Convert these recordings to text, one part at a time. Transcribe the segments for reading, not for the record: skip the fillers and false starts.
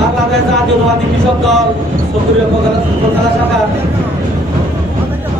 বাংলাদেশ জাতীয়তাবাদী কৃষক দল সক্রিয় উপজেলা শাখা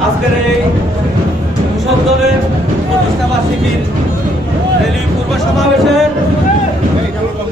আজকের এই কৃষক দলের প্রতিষ্ঠা বার্ষিকীর র্যালি পূর্ব সমাবেশের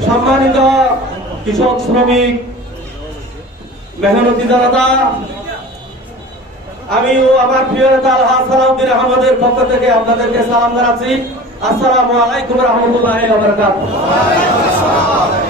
সম্মানিত কৃষক শ্রমিক মেহনতি জনতা, আমি ও আমার প্রিয় নেতা আলহাজ সালাউদ্দিন আহমদের পক্ষ থেকে আপনাদেরকে সালাম জানাচ্ছি। আসসালামু আলাইকুম রহমতুল্লাহি ওয়া বারাকাতুহু।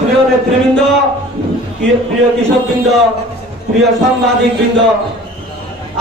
প্রিয় নেতৃবৃন্দ, প্রিয় কৃষকবৃন্দ, প্রিয় সাংবাদিকবৃন্দ,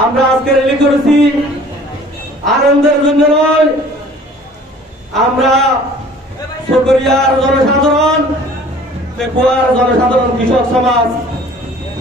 আমরা আজকে র্যালি করেছি আনন্দের জন্য নয়। আমরা চকরিয়ার জনসাধারণ, পেকুয়ার জনসাধারণ, কৃষক সমাজ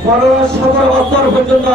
15-17 বছর পর্যন্ত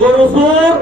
গরু চোর,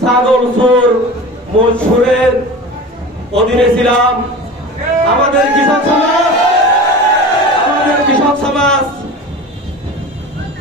ছাগল চোর, মূল সুরের অধীনে ছিলাম। আমাদের কৃষক সমাজ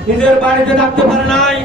নিজের বাড়িতে থাকতে পারে নাই,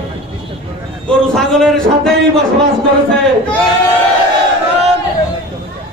গরু ছাগলের সাথেই বসবাস করেছে।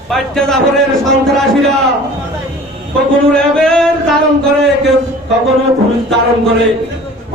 বাচ্চা জাফরের সন্ত্রাসীরা কখনো র্যাবের ধারণ করে, কখনো পুলিশ ধারণ করে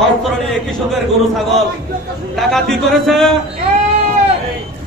অস্ত্র নিয়ে কৃষকের গরু ছাগল ডাকাতি করেছে।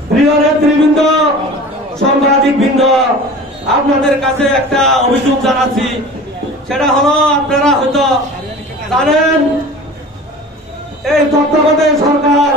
প্রিয় নেতৃবৃন্দ, সাংবাদিকবৃন্দ, আপনাদের কাছে একটা অভিযোগ জানাচ্ছি। সেটা হলো, আপনারা হয়তো জানেন এই তত্ত্বাবধায়ক সরকার,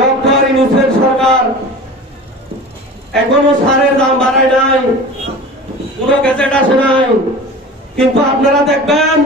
ডক্টর ইউনূসের সরকার এখনো সারের দাম বাড়ায় নাই, কোনো গেজেট আসে নাই। কিন্তু আপনারা দেখবেন,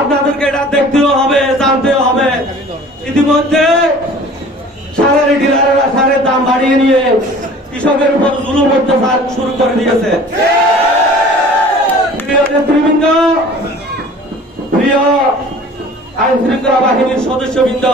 আপনাদেরকে এটা দেখতেও হবে, জানতেও হবে, ইতিমধ্যে সারের ডিলারেরা সারের দাম বাড়িয়ে নিয়ে কৃষকের উপর জুলুম অত্যাচার শুরু করে দিয়েছে। প্রিয় নেতৃবৃন্দ, প্রিয় আইন শৃঙ্খলা বাহিনীর সদস্যবৃন্দ,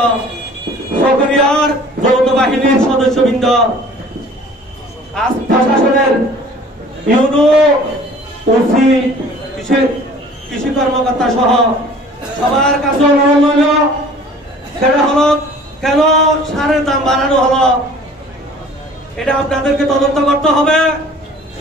চকরিয়ার যৌথ বাহিনীর সদস্যবৃন্দ, প্রশাসনের ইউনো, ওসি, কৃষি কর্মকর্তা সহ সবার কাছে অনুরোধ হইল, সেটা হলো কেন সারের দাম বাড়ানো হলো, এটা আপনাদেরকে তদন্ত করতে হবে।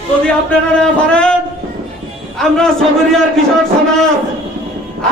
যদি আপনারা না পারেন, আমরা চকরিয়ার কৃষক সমাজ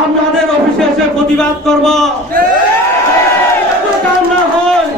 আপনাদের অফিসে এসে প্রতিবাদ করব। কাম না হয়,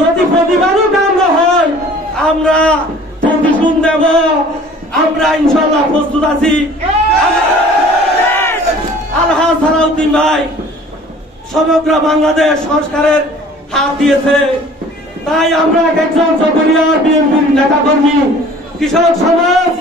যদি প্রতিবাদও কাম না হয়, আমরা প্রতিশোধ দেব। আমরা ইনশাল্লাহ প্রস্তুত আছি। আলহাজ সালাউদ্দিন ভাই সমগ্র বাংলাদেশ সংস্কারের হাত দিয়েছে, তাই আমরা একজন চকরিয়ার বিএনপির নেতা কর্মী, কৃষক সমাজ,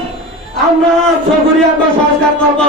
আমরা চকরিয়াকে সংস্কার করব,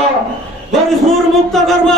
গরিবুর মুক্ত করব,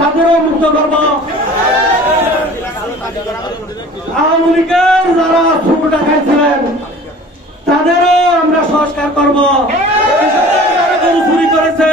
তাদেরও মুক্ত করব। আওয়ামী লীগের যারা চুরটা খাইছিলেন তাদেরও আমরা সংস্কার করব। যারা গরু চুরি করেছে,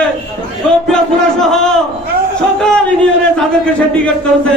গোপিয়াপুরা সহ সকল ইউনিয়নে যাদেরকে সিন্ডিকেট করেছে,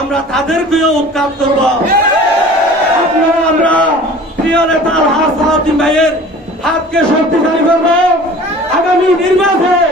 আমরা তাদেরকেও উৎখাত করব। আপনারা আমরা প্রিয় নেতা আলহাজ সালাউদ্দিন ভাইয়ের হাতকে শক্তিশালী করব। আগামী নির্বাচনে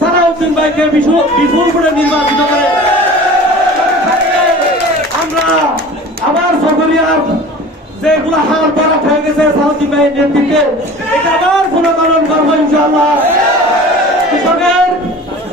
সালাউদ্দিন ভাইকে বিপুল করে নির্বাচিত করে আমরা আবার চকরিয়ার যেগুলো হাল করা হয়ে গেছে সালাউদ্দিন ভাইয়ের নেতৃত্বে, এটা আবার পুনর্গঠন করবো ইনশাআল্লাহ। কৃষকের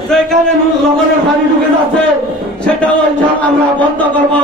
যেখানে লবণের পানি ঢুকে যাচ্ছে সেটাও ইনশাআল্লাহ আমরা বন্ধ করবো।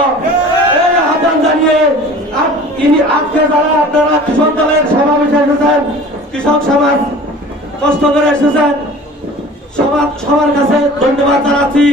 এই আহ্বান জানিয়ে আজকে যারা আপনারা কৃষক দলের সমাবেশে এসেছেন, কৃষক সমাজ কষ্ট করে এসেছেন, সবার কাছে ধন্যবাদ জানাচ্ছি,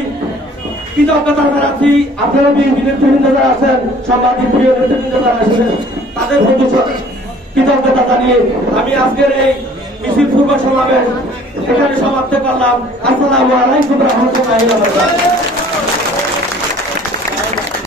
কৃতজ্ঞতা জানাচ্ছি। আপনারা বিএনপি নেতৃবৃন্দ যারা আছেন, সাংবাদিক প্রিয় নেতৃবৃন্দ যারা এসেছেন, তাদের প্রতি কৃতজ্ঞতা জানিয়ে আমি আজকের এই মিছিল পূর্ব সমাবেশ এখানে সমাপ্ত করলাম। আসসালামু আলাইকুম রহমতুল্লাহি ওয়া বারাকাতুহু।